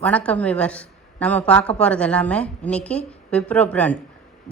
வணக்கம் விவர்ஸ். நம்ம பார்க்க போகிறது எல்லாமே இன்றைக்கி விப்ரோ பிராண்ட்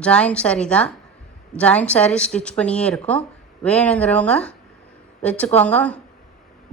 ஜாயின்ட் சாரீ தான். ஜாயின்ட் சாரீ ஸ்டிச் பண்ணியே இருக்கும். வேணுங்கிறவங்க வச்சுக்கோங்க,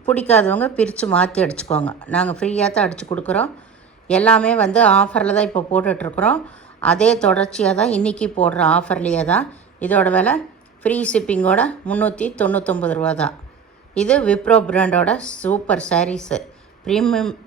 பிடிக்காதவங்க பிரித்து மாற்றி அடிச்சுக்கோங்க. நாங்கள் ஃப்ரீயாக தான் அடித்து கொடுக்குறோம். எல்லாமே ஆஃபரில் தான் இப்போ போட்டுட்ருக்குறோம். அதே தொடர்ச்சியாக தான் இன்றைக்கி போடுற ஆஃபர்லேயே தான். இதோட விலை ஃப்ரீ ஷிப்பிங்கோட 399 ரூபா தான். இது விப்ரோ பிராண்டோட சூப்பர் சாரீஸு,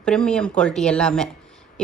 ப்ரீமியம் குவாலிட்டி எல்லாமே.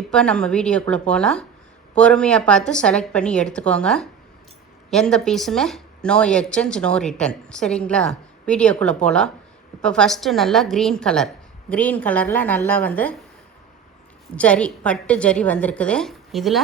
இப்போ நம்ம வீடியோக்குள்ளே போகலாம். பொறுமையாக பார்த்து செலக்ட் பண்ணி எடுத்துக்கோங்க. எந்த பீஸுமே நோ எக்ஸ்சேஞ்ச், நோ ரிட்டன். சரிங்களா? வீடியோக்குள்ளே போகலாம். இப்போ ஃபஸ்ட்டு நல்லா க்ரீன் கலரில் நல்லா ஜரி, பட்டு ஜரி வந்திருக்குது. இதில்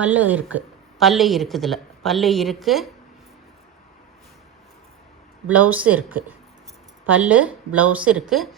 பல்லு இருக்குது. இதில் பல்லு இருக்குது, ப்ளவுஸு இருக்குது. பல்லு ப்ளவுஸ் இருக்குது.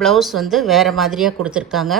ப்ளவுஸ் வேறு மாதிரியாக கொடுத்துருக்காங்க.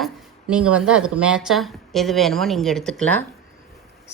நீங்கள் அதுக்கு மேட்சாக எது வேணுமோ நீங்கள் எடுத்துக்கலாம்.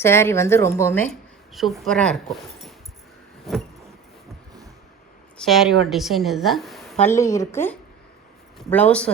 சாரீ ரொம்பவுமே சூப்பராக இருக்கும். சாரியோட டிசைன் இதுதான். பல்லு இருக்குது, ப்ளவுஸ்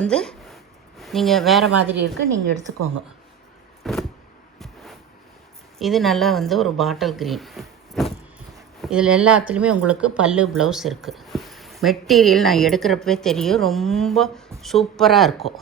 நீங்கள் வேறு மாதிரி இருக்குது, நீங்கள் எடுத்துக்கோங்க. இது நல்லா ஒரு பாட்டில் க்ரீன். இதில் எல்லாத்துலேயுமே உங்களுக்கு பல்லு ப்ளவுஸ் இருக்குது. மெட்டீரியல் நான் எடுக்கிறப்பவே தெரியும், ரொம்ப சூப்பராக இருக்கும்.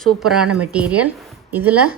சூப்பரான மெட்டீரியல். இதில்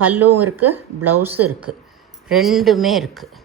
பல்லும் இருக்குது, ப்ளவுஸும் இருக்குது, ரெண்டுமே இருக்குது.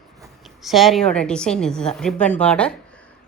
சாரியோட டிசைன் இதுதான். ரிப்பன் பார்டர்,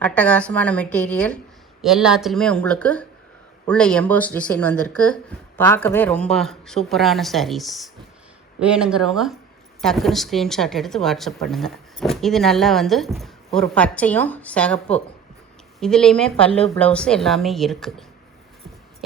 அட்டகாசமான மெட்டீரியல். எல்லாத்துலேயுமே உங்களுக்கு உள்ள எம்போஸ் டிசைன் வந்திருக்கு. பார்க்கவே ரொம்ப சூப்பரான சாரீஸ். வேணுங்கிறவங்க டக்குன்னு ஸ்க்ரீன்ஷாட் எடுத்து வாட்ஸ்அப் பண்ணுங்கள். இது நல்லா ஒரு பச்சையும் சிகப்பு, இதுலேயுமே பல்லு ப்ளவுஸு எல்லாமே இருக்குது.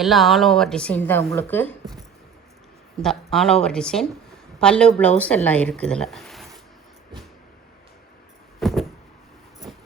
எல்லாம் ஆல் ஓவர் டிசைன் தான் உங்களுக்கு. இந்த ஆல் ஓவர் டிசைன், பல்லு ப்ளவுஸ் எல்லாம் இருக்குது. இதில்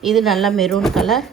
இது நல்லா மெரூன் கலர்.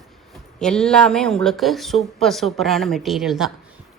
எல்லாமே உங்களுக்கு சூப்பரான மெட்டீரியல் தான்.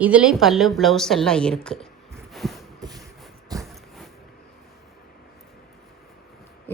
இதுலேயும் பல்லு ப்ளவுஸ் எல்லாம் இருக்குது.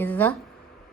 இதுதான்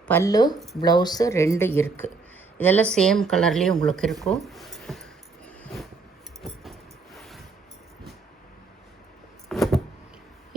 பல்லு ப்ளவுஸு ரெண்டு இருக்குது. இதெல்லாம் சேம் கலர்லேயே உங்களுக்கு இருக்கும்.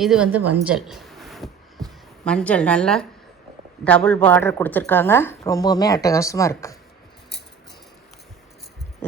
இது மஞ்சள் நல்லா டபுள் பார்டர் கொடுத்துருக்காங்க. ரொம்பவுமே அட்டகாசமாக இருக்குது.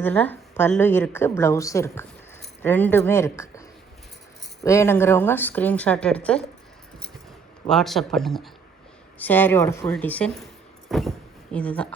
இதில் பல்லு இருக்குது, ப்ளவுஸு இருக்குது, ரெண்டுமே இருக்குது. வேணுங்கிறவங்க ஸ்க்ரீன்ஷாட் எடுத்து வாட்ஸ்அப் பண்ணுங்கள். சாரியோட ஃபுல் டிசைன் இதுதான்.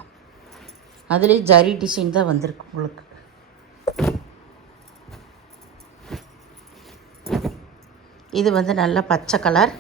அதுலேயும் ஜரி டிசைன் தான் வந்திருக்கு உங்களுக்கு. இது நல்ல பச்சை கலர்,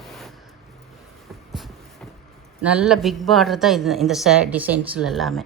நல்ல பிக் பார்டர் தான். இந்த டிசைன்ஸில் எல்லாமே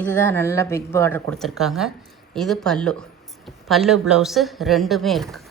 இதுதான் நல்ல பிக் பார்டர் கொடுத்துருக்காங்க. இது பல்லு ப்ளவுஸு ரெண்டுமே இருக்குது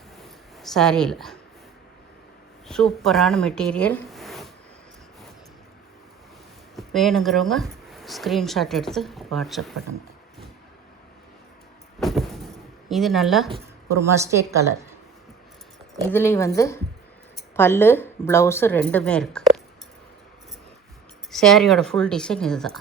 சாரியில். சூப்பரான மெட்டீரியல். வேணுங்கிறவங்க ஸ்க்ரீன்ஷாட் எடுத்து வாட்ஸ்அப் பண்ணுங்கள். இது நல்லா ஒரு மஸ்டர்ட் கலர். இதுலேயும் பல்லு ப்ளவுஸு ரெண்டுமே இருக்குது. சாரியோட ஃபுல் டிசைன் இதுதான்.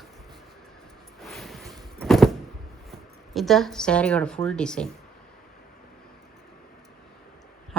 இதுதான் சாரியோட ஃபுல் டிசைன்.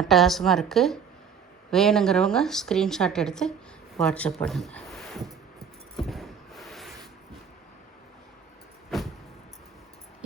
அட்டகாசமாக இருக்குது. வேணுங்கிறவங்க ஸ்க்ரீன்ஷாட் எடுத்து வாட்ஸ்அப் பண்ணுங்கள்.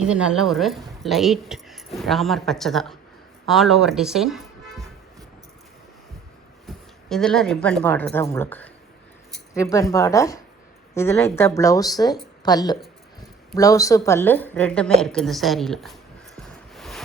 இது நல்ல ஒரு லைட் ராமர் பச்சை தான். All over design. இதில் ரிப்பன் பார்டர் தான் உங்களுக்கு. Ribbon border. இதில் இந்த ப்ளவுஸு பல்லு ரெண்டுமே இருக்குது இந்த சாரியில்.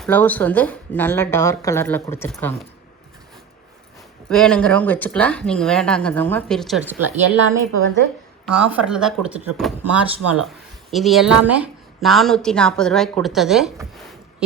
ப்ளவுஸ் நல்ல டார்க் கலரில் கொடுத்துருக்காங்க. வேணுங்கிறவங்க வச்சுக்கலாம், நீங்கள் வேண்டாங்கிறவங்க பிரித்து அடிச்சுக்கலாம். எல்லாமே இப்போ ஆஃபரில் தான் கொடுத்துட்ருக்கோம். மார்ச் மாதம் இது எல்லாமே 440 ரூபாய்க்கு கொடுத்தது.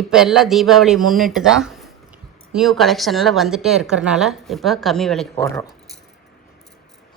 இப்போ எல்லாம் தீபாவளி முன்னிட்டு தான் நியூ கலெக்ஷனில் வந்துகிட்டே இருக்கிறனால இப்போ கம்மி விலைக்கு போடுறோம்,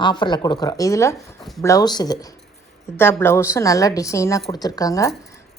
ஆஃபரில் கொடுக்குறோம். இதில் ப்ளவுஸ் இதுதான் ப்ளவுஸு. நல்லா டிசைனாக கொடுத்துருக்காங்க.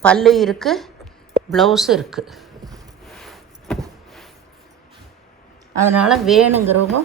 பல்லு இருக்குது, ப்ளவுஸும் இருக்குது. அதனால் வேணுங்கிறவங்க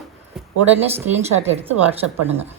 உடனே ஸ்க்ரீன்ஷாட் எடுத்து வாட்ஸ்அப் பண்ணுங்கள்.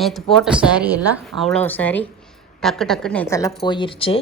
நேற்று போட்ட சாரீ எல்லாம் அவ்வளோ சாரீ டக்குன்னு நேற்றெல்லாம் போயிடுச்சு.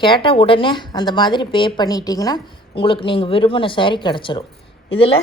கேட்டால் உடனே அந்த மாதிரி பே பண்ணிட்டீங்கன்னா உங்களுக்கு நீங்கள் விரும்பின saree கிடச்சிரும். இதில்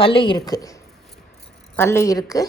பல்லு இருக்குது.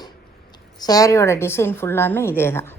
சாரியோட டிசைன் ஃபுல்லாமே இதே தான்.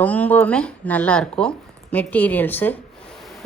ரொம்பவுமே நல்லாயிருக்கும். மெட்டீரியல்ஸு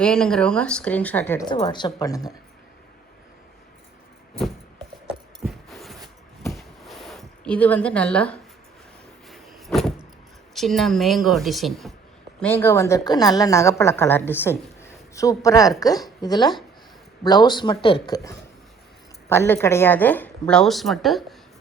வேணுங்கிறவங்க ஸ்க்ரீன்ஷாட் எடுத்து வாட்ஸ்அப் பண்ணுங்கள். இது வந்து நல்லா சின்ன மேங்கோ டிசைன். மேங்கோ வந்திருக்கு. நல்ல நகைப்பழ கலர் டிசைன் சூப்பராக இருக்குது. இதில் ப்ளவுஸ் மட்டும் இருக்குது. பல்லு கிடையாது, ப்ளவுஸ் மட்டும்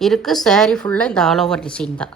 இருக்குது. saree ஃபுல்லாக இந்த ஆல் ஓவர் டிசைன் தான்.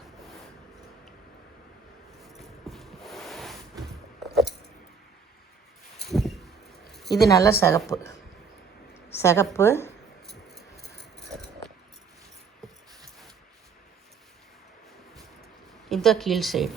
இது நல்ல சிகப்பு. இதுதான் கீழ் சைடு.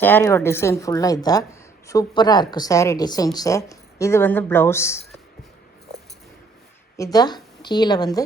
சாரியோட டிசைன் ஃபுல்லாக இதுதான். சூப்பராக இருக்குது saree டிசைன்ஸு. இது வந்து ப்ளவுஸ். இதுதான் கீழே வந்து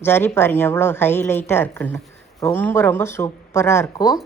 ஜரி பாருங்க எவ்வளோ ஹைலைட்டாக இருக்குன்னு. ரொம்ப சூப்பராக இருக்கும்.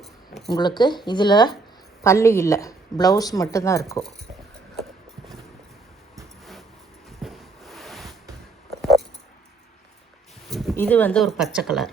உங்களுக்கு இதில் பல்லு இல்லை, ப்ளவுஸ் மட்டும்தான் இருக்கும். இது வந்து ஒரு பச்சை கலர்.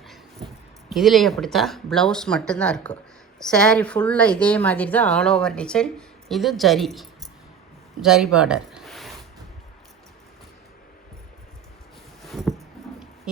இதில் எப்படித்தான் ப்ளவுஸ் மட்டும்தான் இருக்கும். saree ஃபுல்லாக இதே மாதிரி தான் ஆல் ஓவர் டிசைன். இது ஜரி பார்டர்.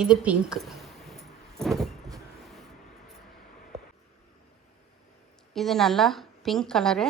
இது பிங்க்கு. இது நல்லா பிங்க் கலரு.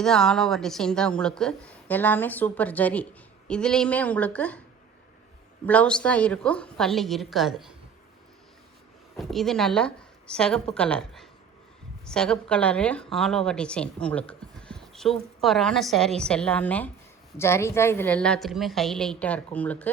இது ஆல் ஓவர் டிசைன் தான். உங்களுக்கு எல்லாமே சூப்பர் ஜரி. இதுலேயுமே உங்களுக்கு ப்ளவுஸ் தான் இருக்கும், பல்லு இருக்காது. இது நல்லா சிகப்பு கலரு ஆல் ஓவர் டிசைன். உங்களுக்கு சூப்பரான sarees எல்லாமே ஜரி தான். இதில் எல்லாத்துலேயுமே ஹைலைட்டாக இருக்கும். உங்களுக்கு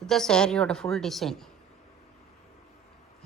இதுதான் சாரியோட ஃபுல் டிசைன்.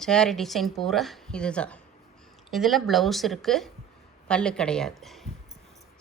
saree டிசைன் பூரா இது தான். இதில் ப்ளவுஸ் இருக்குது, பல்லு கிடையாது.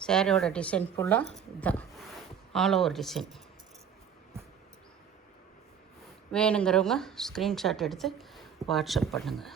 சாரியோட டிசைன் ஃபுல்லாக இதுதான் ஆல் ஓவர் டிசைன். வேணுங்கிறவங்க ஸ்க்ரீன்ஷாட் எடுத்து வாட்ஸ்அப் பண்ணுங்கள்.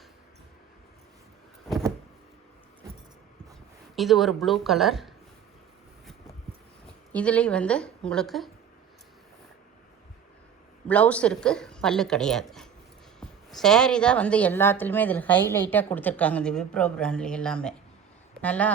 இது ஒரு ப்ளூ கலர். இதுலேயும் வந்து உங்களுக்கு ப்ளவுஸ் இருக்குது, பல்லு கிடையாது. saree தான் வந்து எல்லாத்துலேயுமே இதில் ஹைலைட்டாக கொடுத்துருக்காங்க. இந்த விப்ரோ பிராண்டில் எல்லாமே நல்லா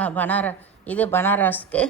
இது பனாரஸ்க்கு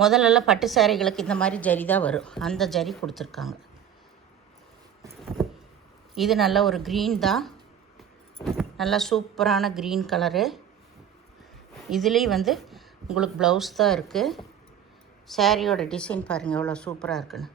முதல்லலாம் பட்டு சாரிகளுக்கு இந்த மாதிரி ஜரி தான் வரும். அந்த ஜரி கொடுத்துருக்காங்க. இது நல்ல ஒரு க்ரீன் தான். நல்லா சூப்பரான க்ரீன் கலரு. இதுலேயும் வந்து உங்களுக்கு ப்ளவுஸ் தான் இருக்குது. சாரியோட டிசைன் பாருங்கள் எவ்வளோ சூப்பராக இருக்குன்னு.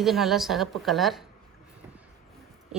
இது நல்ல சிகப்பு கலர்.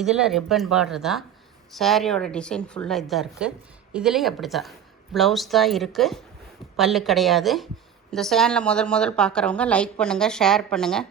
இதில் ரிப்பன் பார்டர் தான். சாரியோட டிசைன் ஃபுல்லாக இதாக இருக்குது. இதுலேயும் அப்படி தான் ப்ளவுஸ் தான் இருக்குது, பல்லு கிடையாது. இந்த சேனலை முதல் பார்க்குறவங்க லைக் பண்ணுங்கள், ஷேர் பண்ணுங்கள்,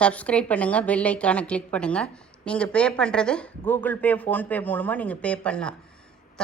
சப்ஸ்கிரைப் பண்ணுங்கள், பெல் ஐக்கானை கிளிக் பண்ணுங்கள். நீங்கள் பே பண்ணுறது கூகுள் பே, ஃபோன்பே மூலமாக நீங்கள் பே பண்ணலாம்.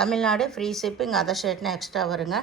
தமிழ்நாடு ஃப்ரீ ஷிப்பிங், அதர் ஸ்டேட்னா எக்ஸ்ட்ரா வருங்க.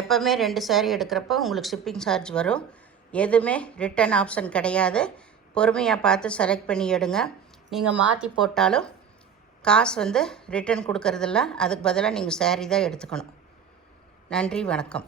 எப்போவுமே 2 saree எடுக்கிறப்போ உங்களுக்கு ஷிப்பிங் சார்ஜ் வரும். எதுவுமே ரிட்டன் ஆப்ஷன் கிடையாது. பொறுமையாக பார்த்து செலக்ட் பண்ணி எடுங்க. நீங்கள் மாற்றி போட்டாலும் காசு வந்து ரிட்டன் கொடுக்கறதில்ல. அதுக்கு பதிலாக நீங்கள் saree தான் எடுத்துக்கணும். நன்றி, வணக்கம்.